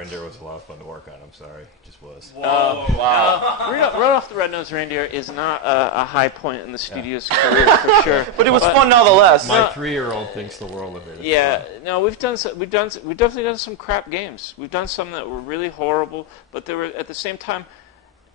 Reindeer was a lot of fun to work on. I'm sorry, it just was. Whoa! Wow. Rudolph the Red-Nosed Reindeer is not a high point in the studio's career for sure. But it was fun nonetheless. My 3-year-old thinks the world of it. Yeah, no, we've definitely done some crap games. We've done some that were really horrible, but they were at the same time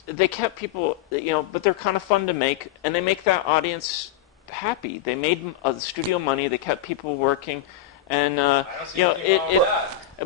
they kept people, but they're kind of fun to make, and they make that audience happy. They made studio money. They kept people working, and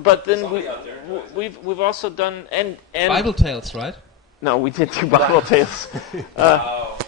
But then we've also done and Bible Tales, right? No, we did do Bible Tales.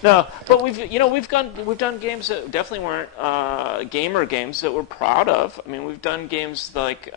No, but we've done games that definitely weren't gamer games that we're proud of. I mean, we've done games like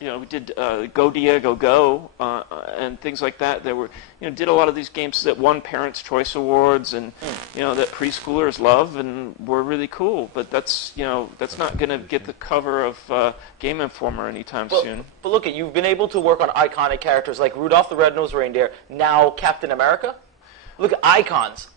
we did Go Diego Go and things like that. That were did a lot of these games that won Parents' Choice Awards and that preschoolers love and were really cool. But that's not going to get the cover of Game Informer anytime soon. But look, you've been able to work on iconic characters like Rudolph the Red-Nosed Reindeer, now Captain America. Look, icons.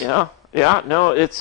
Yeah. No, it's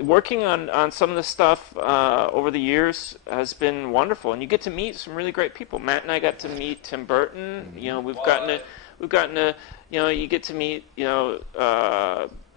working on some of the stuff over the years has been wonderful, and you get to meet some really great people. Matt and I got to meet Tim Burton. We've gotten to you get to meet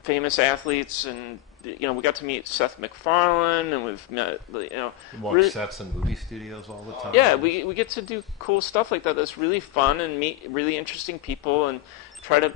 famous athletes, and we got to meet Seth MacFarlane, and we've met You walk sets in movie studios all the time. Yeah, we get to do cool stuff like that. That's really fun and meet really interesting people and try to.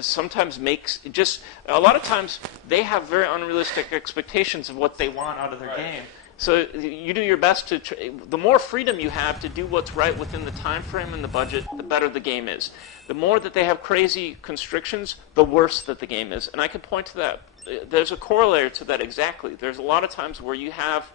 Sometimes a lot of times they have very unrealistic expectations of what they want out of their game. So you do your best to. The more freedom you have to do what's right within the time frame and the budget, the better the game is. The more that they have crazy constrictions, the worse that the game is. And I can point to that. There's a corollary to that exactly. There's a lot of times where you have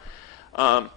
a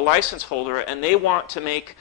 license holder and they want to make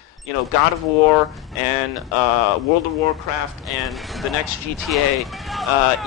God of War and World of Warcraft and the next GTA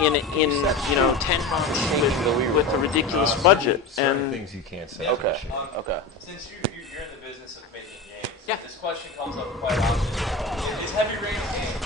in 10 months with a ridiculous budget. And things you can't say. Okay. Since you're in the business of making games, this question comes up quite often. Is Heavy Rain a game?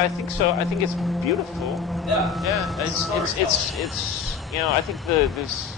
I think so. I think it's beautiful. Yeah. It's I think there's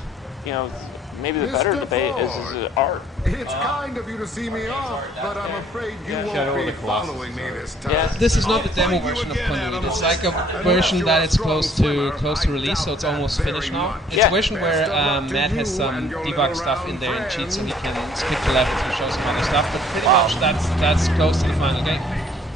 maybe the better debate is it art? It's kind of you to see me off, but I'm afraid you won't be following me this time. Yeah. This is not the demo version of Conduit. It's like a version that is close to release, so it's almost finished now. It's a version where Matt has some debug stuff in there and cheats, so he can skip the levels and show some other stuff. But pretty much that's close to the final game.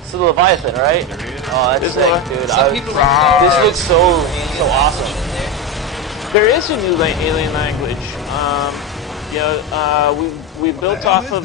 It's the Leviathan, right? Oh, that's sick, dude. This looks so awesome. There is a new alien language. We built off of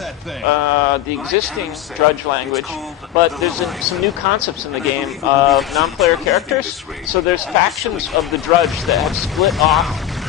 the existing Drudge language, but there's some new concepts in the game of non-player characters. So there's factions of the Drudge that have split off,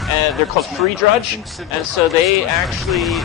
and they're called Free Drudge, and so they actually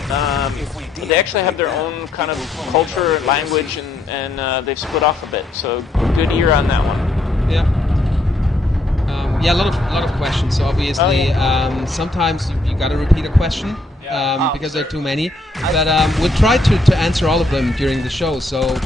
have their own kind of culture and language, and they've split off a bit. So good ear on that one. Yeah. A lot of questions. So obviously, sometimes you got to repeat a question because there are too many. But we'll try to answer all of them during the show. So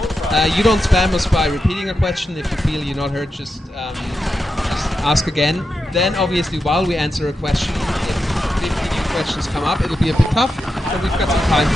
you don't spam us by repeating a question. If you feel you're not heard, just ask again. Then obviously, while we answer a question, if new questions come up, it'll be a bit tough, but we've got some time.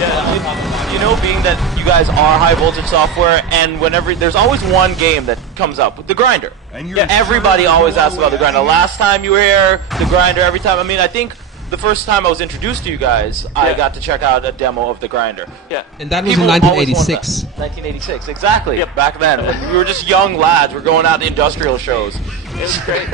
Yeah, being that you guys are high voltage software, and whenever there's always one game that comes up, the Grinder. Everybody always asks about the Grinder. Last time you were here, the Grinder. Every time. I mean, I think the first time I was introduced to you guys, I got to check out a demo of the Grinder. Yeah, and that was in 1986. 1986, exactly. Yep. Back then, when we were just young lads, we're going out to industrial shows. It was great.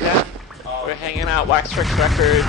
Yeah. We're hanging out, Waxworks Records,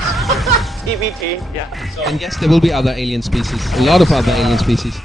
EVP, yeah. And yes, there will be other alien species. A lot of other alien species.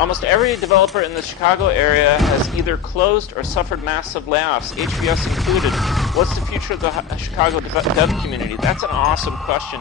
Almost every developer in the Chicago area has either closed or suffered massive layoffs, HBS included. What's the future of the Chicago dev community? That's an awesome question.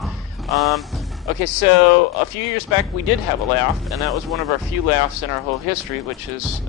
Okay, so a few years back we did have a layoff, and that was one of our few layoffs in our whole history, which is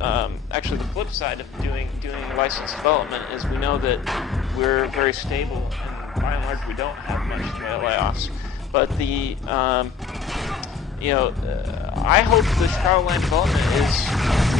actually the flip side of doing license development, is we know that we're very stable, and by and large we don't have much in the way of layoffs. But I hope the Shadowland development is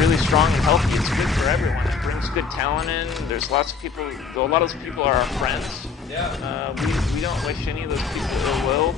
really strong and healthy. It's good for everyone. It brings good talent in. There's lots of people. A lot of those people are our friends. We don't wish any of those people ill will.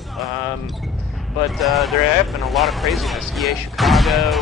But there have been a lot of craziness. EA Chicago in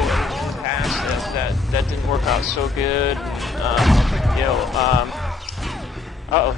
the past that didn't work out so good.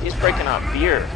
He's breaking out beer.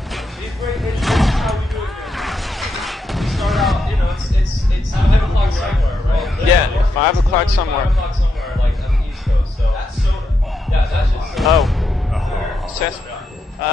Start out, it's 5 o'clock somewhere, right? Yeah, 5 o'clock somewhere. 5 o'clock somewhere, like on the East Coast. So that's soda. Yeah, that's just soda.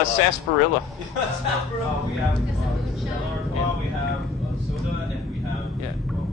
Sarsaparilla. Sarsaparilla. We have we have soda, and we have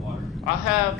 water. I'll have.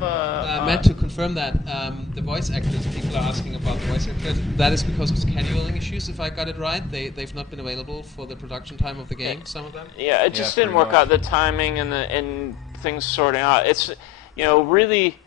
Meant to confirm that the voice actors, people are asking about the voice actors. That is because of scheduling issues. If I got it right, they've not been available for the production time of the game. Some of them. Yeah, it just didn't work out. The timing and things sorting out. It's really.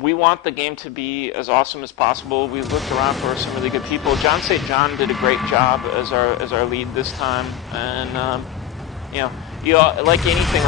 We want the game to be as awesome as possible. We've looked around for some really good people. John St. John did a great job as our lead this time, and like anything,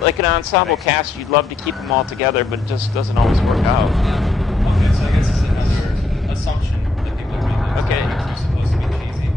like an ensemble cast, you'd love to keep them all together, but it just doesn't always work out. Yeah. Okay, so I guess it's another assumption that people are making. Okay. It's supposed to be cheesy.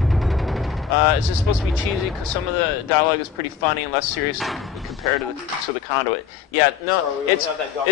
Is it supposed to be cheesy because some of the dialogue is pretty funny and less serious compared to the Conduit? Yeah, no, it's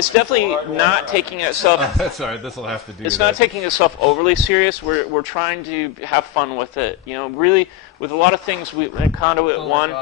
definitely not taking itself. That's all right. This will have to do. It's not taking itself overly serious. We're trying to have fun with it. Really, with a lot of things, Conduit won.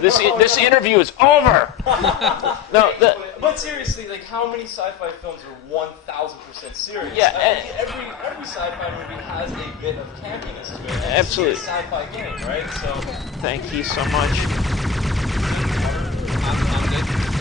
This interview is over. But seriously, like, how many sci-fi films are 1,000% serious? Yeah, every sci-fi movie has a bit of campiness to it. Absolutely. It's a sci-fi game, right? So. Thank you so much.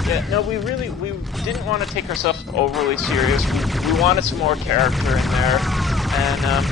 Yeah, no, we didn't want to take ourselves overly serious. We wanted some more character in there, and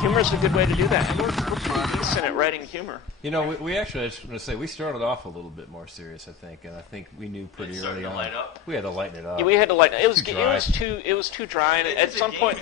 humor is a good way to do that. And we're pretty decent at writing humor. We actually, I just want to say, we started off a little bit more serious, I think, and I think we knew pretty early on. We had to lighten it up. Yeah, we had to lighten it. It was too dry, and at some point,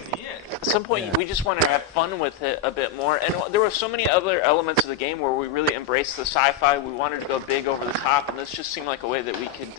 we just wanted to have fun with it a bit more. And there were so many other elements of the game where we really embraced the sci-fi. We wanted to go big over the top, and this just seemed like a way that we could.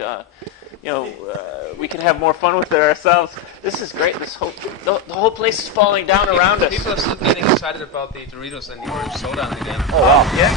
We could have more fun with it ourselves. This is great. The whole place is falling down around us. People are still getting excited about the Doritos and the orange soda again. Oh wow! Yeah.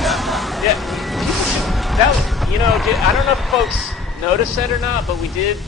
I don't know if folks noticed that or not, but we did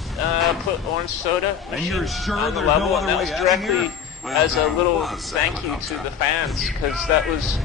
put orange soda on the level, and that was directly as a little thank you to the fans, because that was.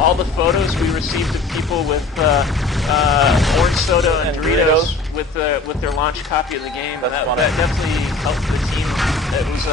All the photos we received of people with orange soda and Doritos with their launch copy of the game. That definitely helped the team. It was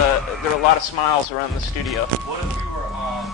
there were a lot of smiles around the studio. What if we were on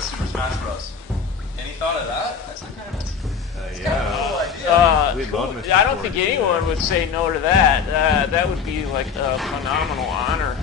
Super Smash Bros? Any thought of that? That's kind of cool idea. I don't think anyone would say no to that. That would be like a phenomenal honor.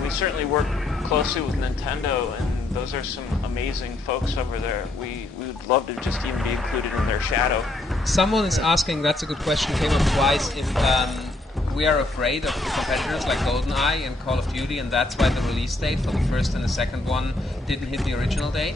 We certainly work closely with Nintendo, and those are some amazing folks over there. We would love to just even be included in their shadow. Someone is asking, that's a good question, came up twice, if we are afraid of competitors like GoldenEye and Call of Duty, and that's why the release date for the first and the second one didn't hit the original date.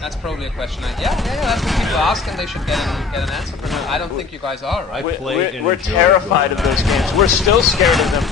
That's probably a question. That's what people ask, and they should get an answer from it. I don't think you guys are, right? We're terrified of those games. We're still scared of them.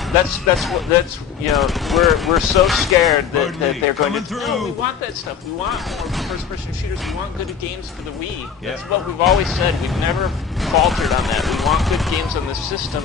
We're so scared that they're going to. No, we want that stuff. We want more first-person shooters. We want good games for the Wii. That's what we've always said. We've never faltered on that. We want good games on the system.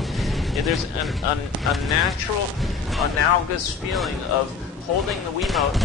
There's a natural, analogous feeling of holding the Wiimote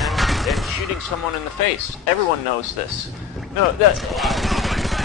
and shooting someone in the face. Everyone knows this. No, it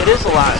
is a lot.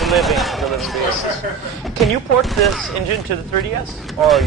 Can you port this engine to the 3DS? Or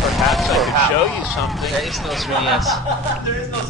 perhaps I could show you something. There is no 3DS.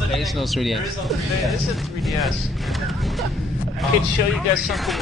There is no 3DS. There is a 3DS. I could show you guys something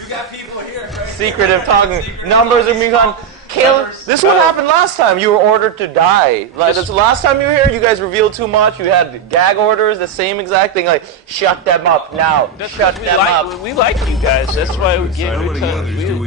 You got people here, right? Secretive talking. Numbers are being gone. Caleb, this is what happened last time. You were ordered to die. Like this last time you were here, you guys revealed too much. You had gag orders, the same exact thing. Like, shut them up now. Shut them up. We like you guys. That's why we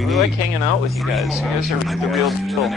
like hanging out with you guys. You guys are the real deal.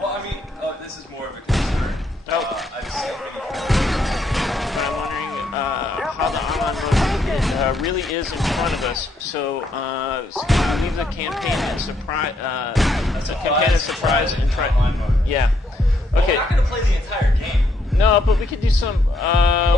Well, I mean, this is more of a concern. I'm wondering how the online mode. really is in front of us. So leave the campaign at surprise. And try. Yeah. Okay. We're not gonna play the entire game. No, but we could do some.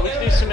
We could do some.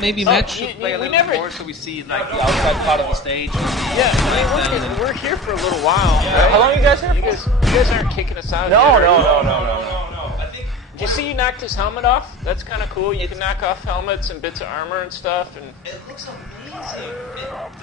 Maybe Matt should play a little bit more so we see like the outside part of the stage. Yeah, I mean, we're here for a little while. Right? How long are you guys here? You guys aren't kicking us out. No. I think. Did you see you knocked his helmet off? That's kind of cool. You can knock off helmets and bits of armor and stuff. And it looks amazing.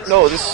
No, this. So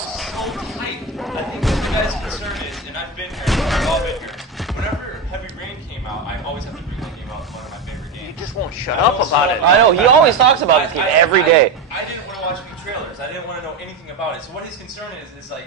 hype. I think what you guys' concern is, and I've been here, we've all been here. Whenever Heavy Rain came out, I always have to bring that game up. It's one of my favorite games. he just won't shut up about it. I know, he always talks about this game every day. I didn't want to watch any trailers. I didn't want to know anything about it. So what his concern is like,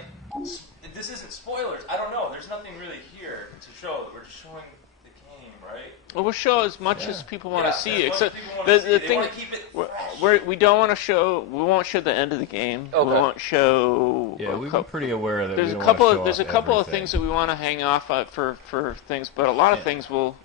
this isn't spoilers. I don't know. There's nothing really here to show. We're just showing the game, right? Well, we'll show as much as people want to see. As Except people wanna see the it. They thing, wanna keep it fresh. we don't want to show. We won't show the end of the game. Okay. We won't show. Yeah, we've been pretty aware that There's we a don't couple. wanna show There's a off couple of everything. things that we want to hang off for things, but a lot of things we'll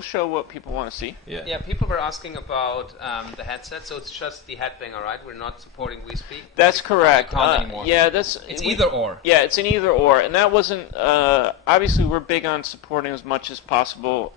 show what people want to see. Yeah, people were asking about the headset, so it's just the head thing, all right? We're not supporting WeSpeak. That's correct. Anymore. Yeah, It's either or. Yeah, it's an either or, and that wasn't. Obviously, we're big on supporting as much as possible.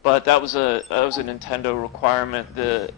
But that was a Nintendo requirement. The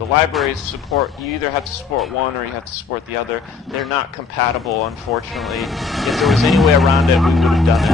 libraries support. You either have to support one or you have to support the other. They're not compatible, unfortunately. If there was any way around it, we would have done it.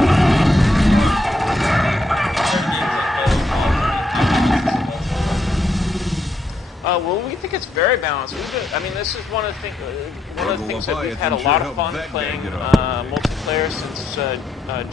Well, we think it's very balanced. This is one of the things that we've had a lot of fun playing multiplayer since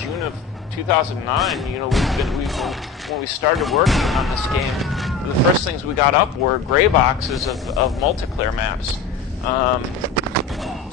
June of 2009. When we started working on this game, the first things we got up were gray boxes of multiplayer maps.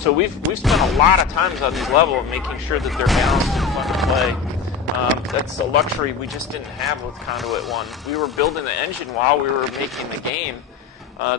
So we've spent a lot of times on these levels making sure that they're balanced and fun to play. That's a luxury we just didn't have with Conduit 1. We were building the engine while we were making the game.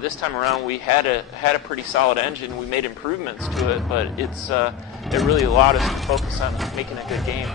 This time around, we had a pretty solid engine. We made improvements to it, but it really allowed us to focus on making a good game.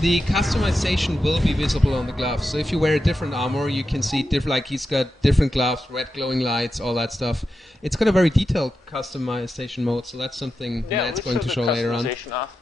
The customization will be visible on the gloves. So if you wear a different armor, you can see like he's got different gloves, red glowing lights, all that stuff. It's got a very detailed customization mode, so that's something Matt's going to show later on.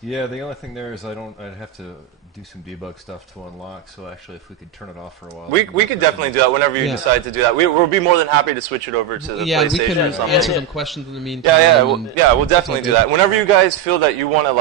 Yeah, the only thing there is I'd have to do some debug stuff to unlock. So actually, if we could turn it off for a while, we could definitely do that whenever you decide to do that. We'll be more than happy to switch it over to the PlayStation. We can or something. answer some questions in the meantime. We'll definitely do that. Whenever you guys feel that you want to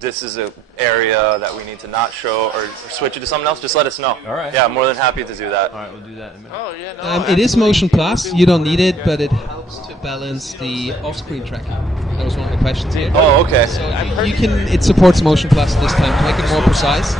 this is an area that we need to not show or switch it to something else, just let us know. All right. Yeah, I'm more than happy to do that. All right, we'll do that in a minute. Oh, yeah, no, it is Motion Plus. You don't need it, but it helps to balance the off-screen tracking. That was one of the questions here. Oh, okay. So it supports Motion Plus this time to make it more precise.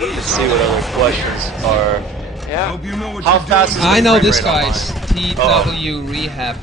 Let's see what other questions are. Yeah. How fast is I know the this frame rate guy's TW Rehab.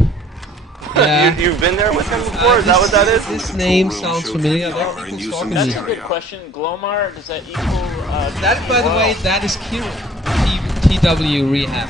Yeah. You've been there with him before? Is that what that is? This name sounds familiar. There are people stalking me. That's a good question. Glomar, does that equal... that, by the way, that is Kieran. TW Rehab.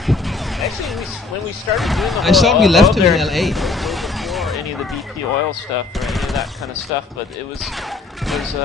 Actually, when we started doing the whole... I saw we left him in LA. Before any of the BP oil stuff or any of that kind of stuff, but it was kind of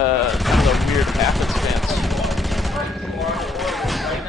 a weird path expense.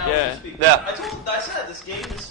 Yeah. I said this game is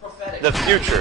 prophetic. The future.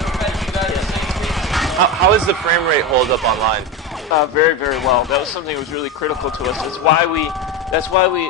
How is the frame rate hold up online? Very, very well. That was something that was really critical to us. That's why we.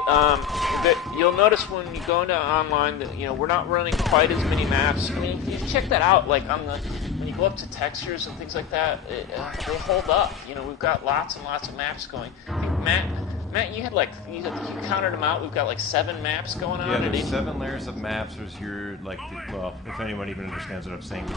You'll notice when you go into online that we're not running quite as many maps. I mean, you check that out. Like when you go up to textures and things like that, they hold up. We've got lots and lots of maps going. I think Matt, you counted them out. We've got like 7 maps going on. Yeah, there's 7 layers of maps. There's your if anyone even understands what I'm saying,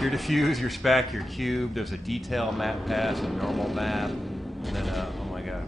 your diffuse, your spec, your cube. There's a detail map pass, a normal map, and then a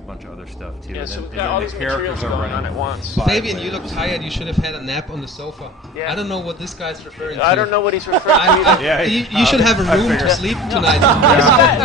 bunch of other stuff too. Yeah, and so then, we've got all these materials going on at once. Fabian, you look tired. You should have had a nap on the sofa. Yeah. I don't know what this guy's referring to. I don't know what he's referring to. You should have a room to sleep tonight.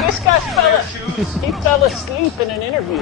This guy fell asleep in an interview.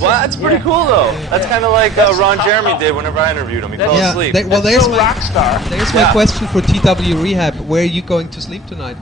That's pretty cool, though. That's kind of like Ron Jeremy did whenever I interviewed him. He fell asleep. There's my rock star. There's my question for TW Rehab. Where are you going to sleep tonight?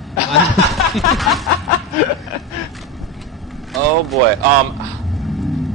Oh boy.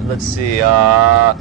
Let's see. How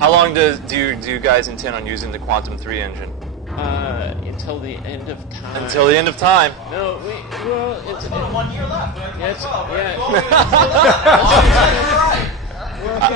long do you guys intend on using the Quantum 3 engine? until the end of time. Until the end of time. No, well, it's 1 year left. Right? yeah, it's, yeah.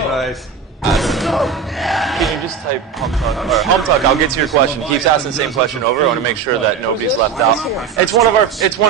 Nice. Can you just type Humtuck? I'll get to your question. He keeps asking the same question over. I want to make sure that nobody's left out. It's one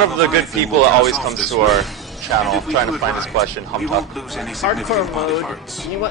of the good people that always comes to our channel trying to find this question. Humtuck. Hardcore mode.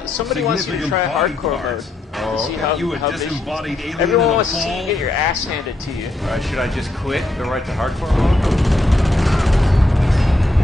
Somebody wants you to try hardcore mode. See how big. Everyone wants to see you get your ass handed to you. Should I just quit and go right to hardcore mode?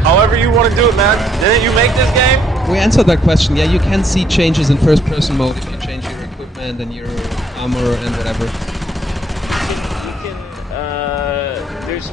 However you want to do it, man. Didn't you make this game? We answered that question. Yeah, you can see changes in first-person mode if you change your equipment and your armor and whatever.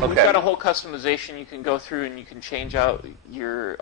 We've got a whole customization you can go through, and you can change out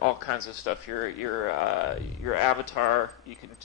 all kinds of stuff. Your avatar.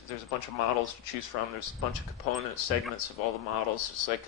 There's a bunch of models to choose from. There's a bunch of component segments of all the models. It's like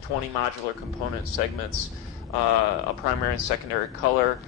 20 modular component segments. A primary and secondary color.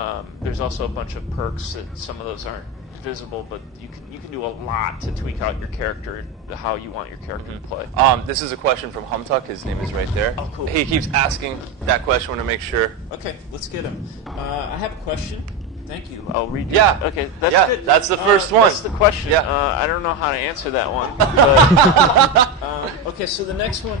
There's also a bunch of perks that some of those aren't visible, but you can do a lot to tweak out your character, how you want your character to play. This is a question from Humtuck. His name is right there. Oh, cool. He keeps asking that question. I want to make sure. Okay, let's get him. I have a question. Thank you. I'll read. Yeah. Okay, that's good. That's the first one. That's the question. Yeah. I don't know how to answer that one. But, okay, so the next one.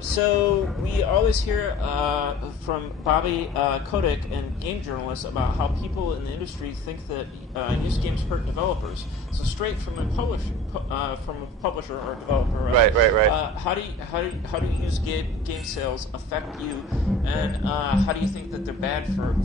So we always hear from Bobby Kotick and game journalists about how people in the industry think that used games hurt developers. So straight from a publisher or developer. Right. How do used game sales affect you, and how do you think that they're bad for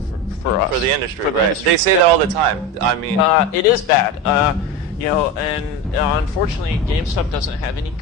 us? For the industry, For the right? industry. They say that all the time. I mean, it is bad. And unfortunately, GameStop doesn't have any.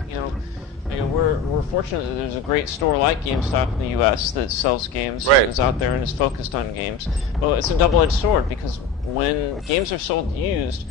We're fortunate that there's a great store like GameStop in the U.S. that sells games and is out there and is focused on games. Well, it's a double-edged sword because when games are sold used,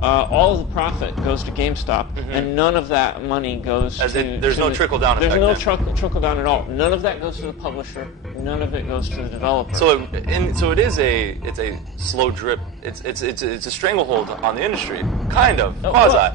all of the profit goes to GameStop, and none of that money goes to... There's no trickle-down effect. There's no trickle-down at all. None of that goes to the publisher. None of it goes to the developer. So it's a slow drip. It's a stranglehold on the industry, kind of.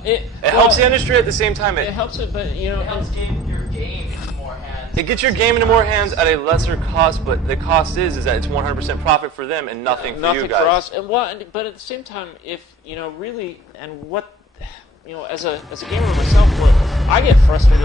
It helps the industry at the same time. It helps it, but it helps get your game into more hands. It gets your game into more hands at a lesser cost, but the cost is that it's 100% profit for them and nothing for you guys. Nothing for us. And but at the same time, if really, and what as a gamer myself, what I get frustrated